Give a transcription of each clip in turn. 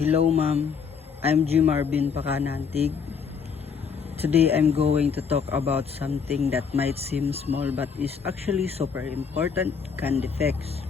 Hello ma'am, I'm G. Marvin Pakanantig. Today I'm going to talk about something that might seem small but is actually super important: can defects.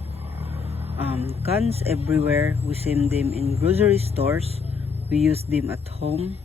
Cans everywhere, we see them in grocery stores, we use them at home,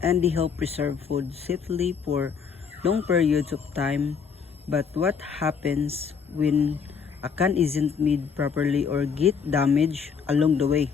and they help preserve food safely for long periods of time. But what happens when a can isn't made properly or get damaged along the way?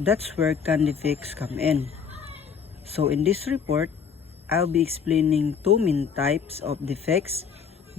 That's where can defects come in. So in this report, I'll be explaining two main types of defects: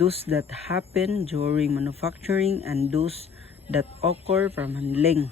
those that happen during manufacturing and those that occur from handling.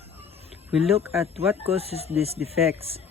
We look at what causes these defects,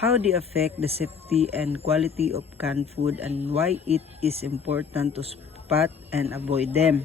how they affect the safety and quality of canned food, and why it is important to spot and avoid them.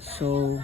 So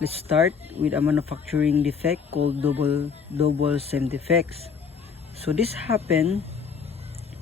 let's start with a manufacturing defect called double seam defects. So this happen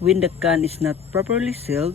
when the can is not properly sealed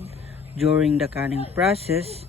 during the canning process.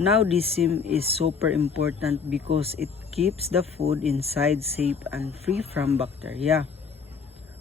Now this seam is super important because it keeps the food inside safe and free from bacteria.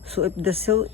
So if the seal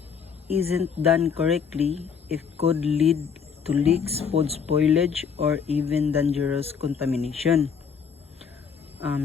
isn't done correctly, it could lead to leaks, food spoilage, or even dangerous contamination.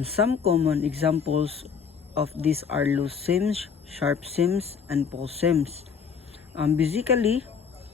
Some common examples of these are loose seams, sharp seams, and false seams. Basically,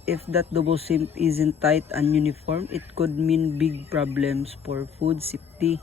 if that double seam isn't tight and uniform, it could mean big problems for food safety.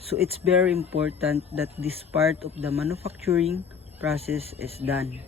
So it's very important that this part of the manufacturing process is done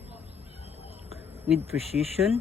with precision.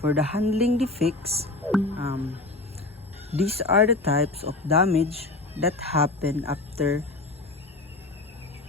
For the handling defects, these are the types of damage that happen after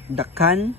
the can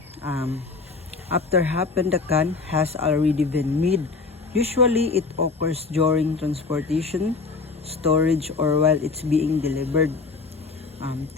the can has already been made. Usually it occurs during transportation, storage, or while it's being delivered.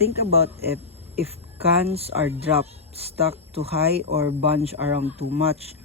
Think about if cans are dropped, stuck too high, or bunched around too much.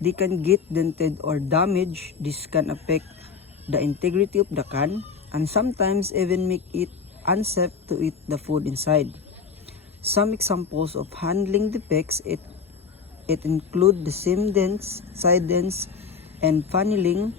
They can get dented or damaged. This can affect the integrity of the can and sometimes even make it unsafe to eat the food inside. Some examples of handling defects it include the seam dents, side dents, and funneling.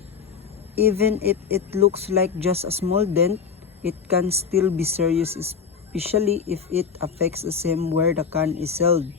Even if it looks like just a small dent, it can still be serious, especially if it affects the seam where the can is sealed.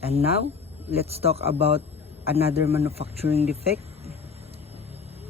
And now, let's talk about another manufacturing defect: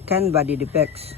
can body defects.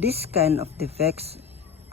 This kind of defects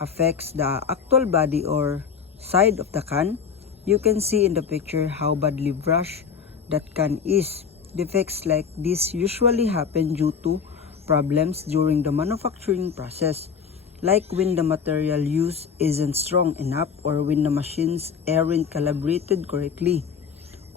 affects the actual body or side of the can. You can see in the picture how badly brushed that can is. Defects like this usually happen due to problems during the manufacturing process, like when the material used isn't strong enough or when the machines aren't calibrated correctly.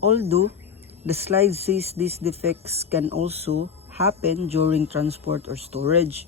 Although the slide says these defects can also happen during transport or storage,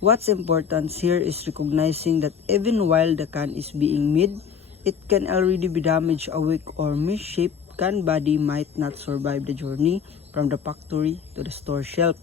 what's important here is recognizing that even while the can is being made, it can already be damaged, a weak or misshaped can body might not survive the journey from the factory to the store shelf.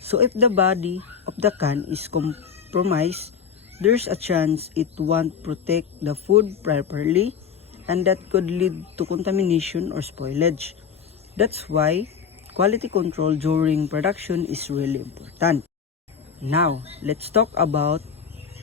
So if the body of the can is compromised, there's a chance it won't protect the food properly, and that could lead to contamination or spoilage. That's why quality control during production is really important. Now, let's talk about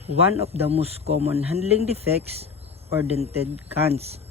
one of the most common handling defects, or dented cans.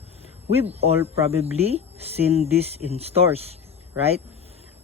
We've all probably seen this in stores, right?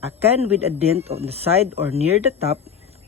A can with a dent on the side or near the top.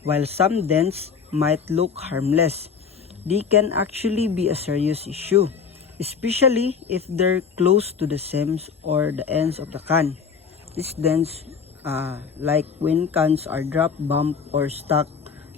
While some dents might look harmless, they can actually be a serious issue, especially if they're close to the seams or the ends of the can. These dents, like when cans are dropped, bumped, or stuck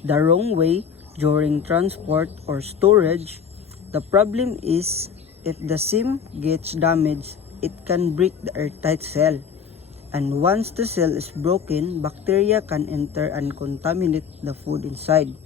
the wrong way during transport or storage. The problem is, if the seam gets damaged, it can break the airtight seal. And once the seal is broken, bacteria can enter and contaminate the food inside.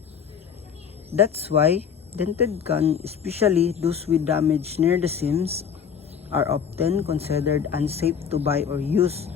That's why dented cans, especially those with damage near the seams, are often considered unsafe to buy or use.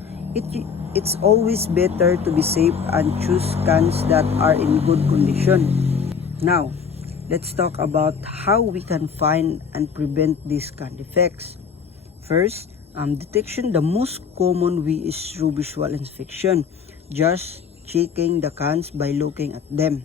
It's always better to be safe and choose cans that are in good condition. Now, let's talk about how we can find and prevent these can defects. First, Detection, the most common way is through visual inspection, just checking the cans by looking at them.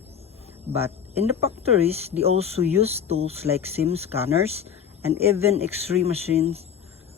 But in the factories, they also use tools like SIM scanners and even X-ray machines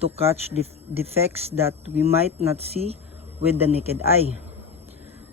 to catch defects that we might not see with the naked eye.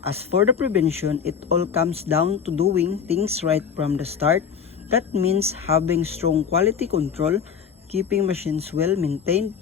As for the prevention, it all comes down to doing things right from the start. That means having strong quality control, keeping machines well maintained,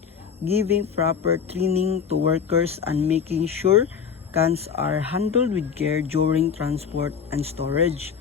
giving proper training to workers, and making sure cans are handled with care during transport and storage.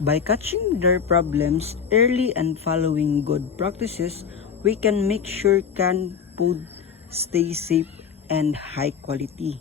By catching their problems early and following good practices, we can make sure canned food stays safe and high quality.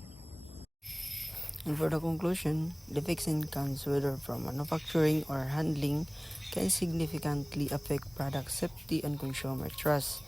And for the conclusion, defects in cans, whether from manufacturing or handling, can significantly affect product safety and consumer trust.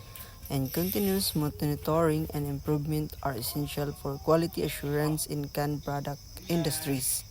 And continuous monitoring and improvement are essential for quality assurance in canned product industries.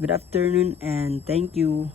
Good afternoon and thank you.